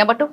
Number 2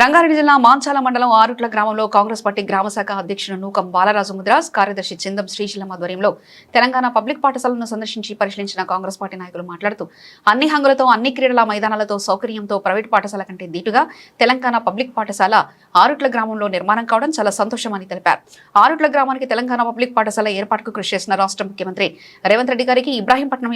Rangareddy జిల్లా మాంచాల మండలం ఆరుట్ల గ్రామంలో కాంగ్రెస్ పార్టీ గ్రామ శాఖ అధ్యక్షుడు నూకం బాలరాజు ముద్రాజ్, కార్యదర్శి చిందం శ్రీశైలం ఆధ్వర్యంలో తెలంగాణ పబ్లిక్ పాఠశాలను సందర్శించి పరిశీలించిన కాంగ్రెస్ పార్టీ నాయకులు మాట్లాడుతూ అన్ని హంగులతో అన్ని క్రీడల మైదానాలతో సౌకర్యంతో ప్రైవేట్ పాఠశాల కంటే దీటుగా తెలంగాణ పబ్లిక్ పాఠశాల ఆరుట్ల గ్రామంలో నిర్మాణం కావడం చాలా సంతోషమని తెలిపారు. ఆరుట్ల గ్రామానికి తెలంగాణ పబ్లిక్ పాఠశాల ఏర్పాటుకు కృషి చేసిన రాష్ట్ర ముఖ్యమంత్రి రేవంత్ రెడ్డి గారికి ఇబ్రాహీంపట్నం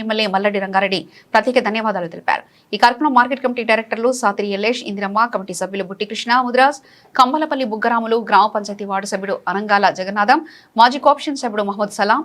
ఎమ్మెల్యే మల్లెడ్డి రంగారెడ్డి ప్రత్యేక ధన్యవాదాలు తెలిపారు. ఈ కార్యక్రమంలో మార్కెట్ కమిటీ డైరెక్టర్లు సాతిరి ఎల్లేష్, ఇందిరమ్మ, కమిటీ సభ్యులు బుట్టి కృష్ణ, ముద్రాజ్, కంబలపల్లి బుగ్గరాములు, గ్రామ పంచాయతీ వార్డు సభ్యుడు అనంగాల జగన్నాథం, మాజీ కోఆప్షన్ సభ్యుడు మహమ్మద్ సలాం,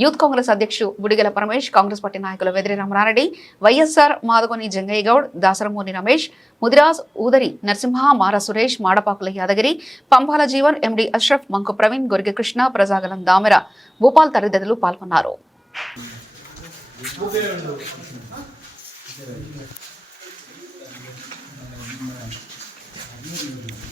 యూత్ కాంగ్రెస్ అధ్యక్షుడు బుడిగల పరమేష్, కాంగ్రెస్ పార్టీ నాయకులు వెదిరి రామనారెడ్డి, వైఎస్ఆర్ మాదగొని జంగయ్య గౌడ్, దాసరమూని రమేష్, ముదిరాజ్, ఊదరి నరసింహ, మార సురేష్, మాడపాకుల యాదగిరి, పంపాల జీవన్, ఎండి అష్రఫ్, మంకు ప్రవీణ్, గొరిగ కృష్ణ, ప్రజాగలం దామెర, భూపాల్ తదితరులు పాల్గొన్నారు.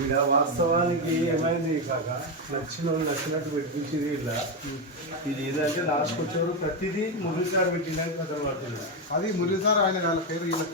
ఇక్కడ వాస్తవానికి ఏమైంది కాక నచ్చిన వాళ్ళు నచ్చినట్టు పెట్టించింది ఇలా ఇది ఏదంటే లాస్ట్కి వచ్చేవారు ప్రతిదీ మురళీసార్ పెట్టిందని కథలు పడుతుంది. అది మురళీసార్ ఆయన వాళ్ళ పేరు వీళ్ళకి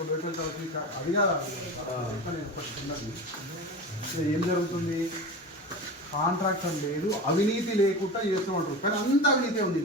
అదిగా ఏం జరుగుతుంది, కాంట్రాక్టర్ లేదు, అవినీతి లేకుండా చేస్తూ ఉంటారు, కానీ అంత అవినీతి ఉంది.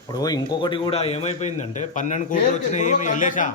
ఇప్పుడు ఇంకొకటి కూడా ఏమైపోయిందంటే 12 కోట్లు వచ్చినాయి, ఏమి వెళ్ళేసా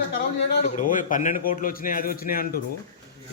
ఇప్పుడు 12 కోట్లు వచ్చినాయి, అది వచ్చినాయి అంటారు.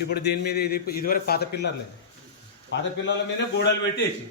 ఇప్పుడు దీని మీద ఇదివరకు పాత పిల్లర్ల మీదే గోడలు పెట్టేసి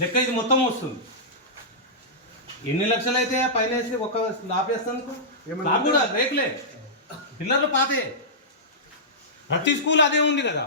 లెక్క ఇది మొత్తం వస్తుంది. ఎన్ని లక్షలు అయితే పైన వేసి ఒక స్లాబ్ వేస్తాను కూడా రేకులే, పిల్లర్లు పాతే, ప్రతి స్కూల్ అదే ఉంది కదా,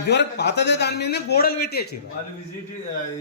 ఇదివరకు పాతదే, దాని మీదనే గోడలు పెట్టేసి వాళ్ళు విజిట్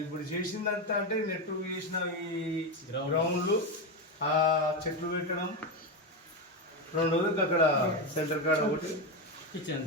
ఇప్పుడు చేసిందంతా అంటే నెట్ వేసిన ఈ గ్రౌండ్లు, ఆ చెట్లు పెట్టడం, 2 రోజులకి అక్కడ సెంటర్ కార్డ్ ఒకటి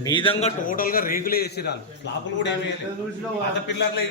మీదంగా టోటల్ గా రేగులే వేసి రాదు, స్లాపులు కూడా ఏమి పాత పిల్లర్లే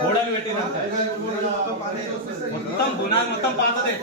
గోడలు పెట్టి మొత్తం బునాది మొత్తం పాతదే.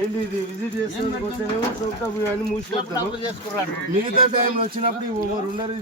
ఏంటి ఇది విజిట్ చేసేందుకు వస్తేనేమో అన్ని మూసిపోతారు, మిగతా టైంలో వచ్చినప్పుడు ఎవరు ఉండరు.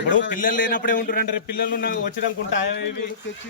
ఇప్పుడు పిల్లలు లేనప్పుడే ఉంటున్నారు అంటే పిల్లలు వచ్చడానికి ఉంటాయా? ఇవి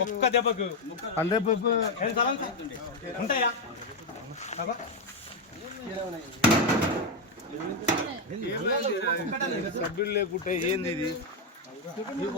ఒక్క దెబ్బకు 100 ఉంటాయా? సభ్యులు లేకుంటే ఏంది ఇది,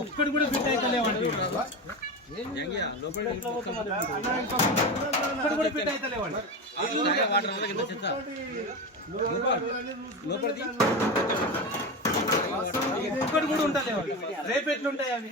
ఒక్కటి కూడా ఫిట్ అయితే లేవండి, ఒక్కటి కూడా ఉంటాయి. రేపు ఎట్లుంటాయి అవి?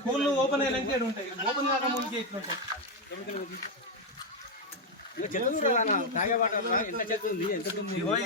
స్కూల్ ఓపెన్ అయినాక ఉంటాయి, ఓపెన్ కాక ముందుకి ఎట్లుంటాయి?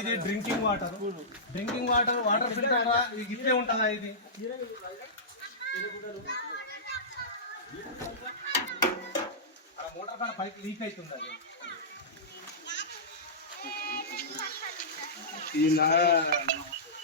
ఇది డ్రింకింగ్ వాటర్ ఫిల్టర్ ఇట్లే ఉంటుందా? ఇది మోటార్ కాడ పైకి లీక్ అవుతుంది. అది ఈ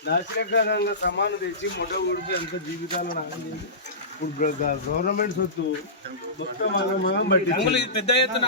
నాశనకరంగా సమానం తెచ్చి మొట్ట ఊడిపి అంత జీవితాలను ఆనందించి ఇప్పుడు గవర్నమెంట్ సొత్తు మొత్తం మనం బట్టి పెద్ద ఎత్తున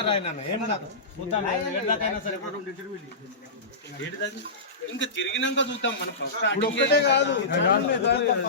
ఇంకా తిరిగినాక చూద్దాం మనం. ఇప్పుడు ఒక్కటే కాదు,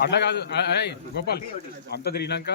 అట్లా కాదు గోపాల్, అంత తిరిగినాక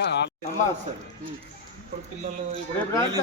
ఇప్పుడు పిల్లలు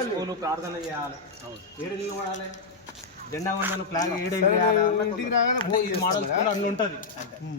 స్కూల్ ప్రార్థన చేయాలి, ఏడు నిలబడాలి, జెండా వందన ఫ్లాగ్ ఏడు మోడల్ స్కూల్ అన్ని ఉంటుంది,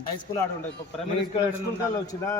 హై స్కూల్ ఆడ ఉంటుంది, ప్రైమరీ స్కూల్ వచ్చినా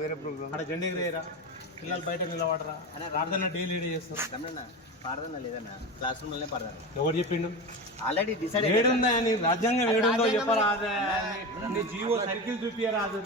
వేరే ప్రోగ్రామ్ ఆడ జెండా ఎగిరేయరా, పిల్లలు బయట నిలబడరా, ప్రార్థన డైలీ చేస్తారు. ప్రార్థన లేదన్నా, క్లాస్ రూమ్ లోనే ప్రార్థన. ఎవరు చెప్పిండు? ఆల్రెడీ డిసైడ్ ఏడుందా అని రాజ్యాంగం ఏడుందో చెప్పరాదే, నీ జీవో సర్కిల్ చూపించరాదు,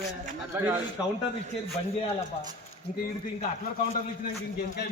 కౌంటర్ ఇచ్చేది బంద్ చేయాలబ్బా. ఇంకా వీడికి ఇంకా అట్లా కౌంటర్లు ఇచ్చినాక ఇంకెందుకే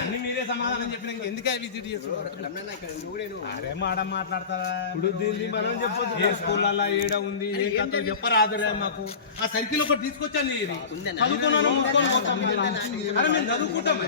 అన్ని మీరే సమాధానం చెప్పినాక ఎందుకే విజిట్ చేస్తున్నారు? అరే మాట మాట్లాడతారా? మనం చెప్పొచ్చు, ఏ స్కూళ్ళల్లో ఏడ ఉంది ఏ కథ చెప్పరాదురే మాకు. ఆ సర్కిల్ ఒకటి తీసుకొచ్చాను, చదువుకున్నాను అరే మేము చదువుకుంటాం,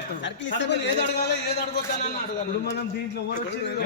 ఏది అడగాలి ఏది అడగొచ్చానని అడగాలి. మనం దీంట్లో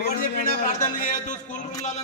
ఎవరు చెప్పినా ప్రార్థన చేయొద్దు, స్కూల్ రూమ్లలో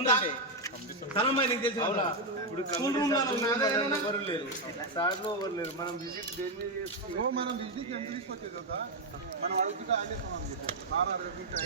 ఉందా? తనమ్మాయి నీకు తెలిసి స్కూల్ రూమ్ ఎవరు లేరు, సార్లు ఎవరు లేరు. మనం విజిట్ దేని మీద చేస్తున్నాం, మనం విజిట్ ఎంత తీసుకొచ్చేది కదా, మనం అడుగుతుంటే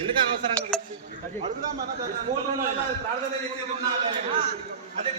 ఎందుకు అనవసరంగా అడుగుదా మన స్కూల్ రూమ్లలో ప్రార్థన చేసేది ఉన్నా అదే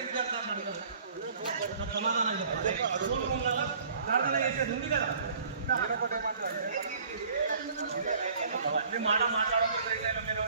సమాధానం చెప్పాలి. స్కూల్ రూమ్లలో ప్రార్థన చేసేది ఉంది కదా. మాట మాట్లాడదు మీరు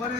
మరి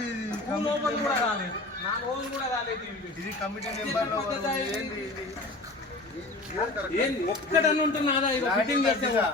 ఇది కమిటీ నెంబర్లో ఏంది ఇది ఒక్కడని ఉంటున్నాదా ఫిట్టింగ్ గట్టిగా.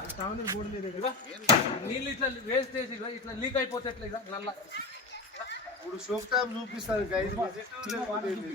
నీళ్ళు ఇట్లా వేస్ట్ చేసి ఇట్లా లీక్ అయిపోతే ఎట్లా ఇక నల్ల ఇప్పుడు షోక్ టాప్ చూపిస్తారు గైడ్ విజిట్ లేకపోతే ఏంది?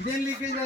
ఇదేం లీకేజ్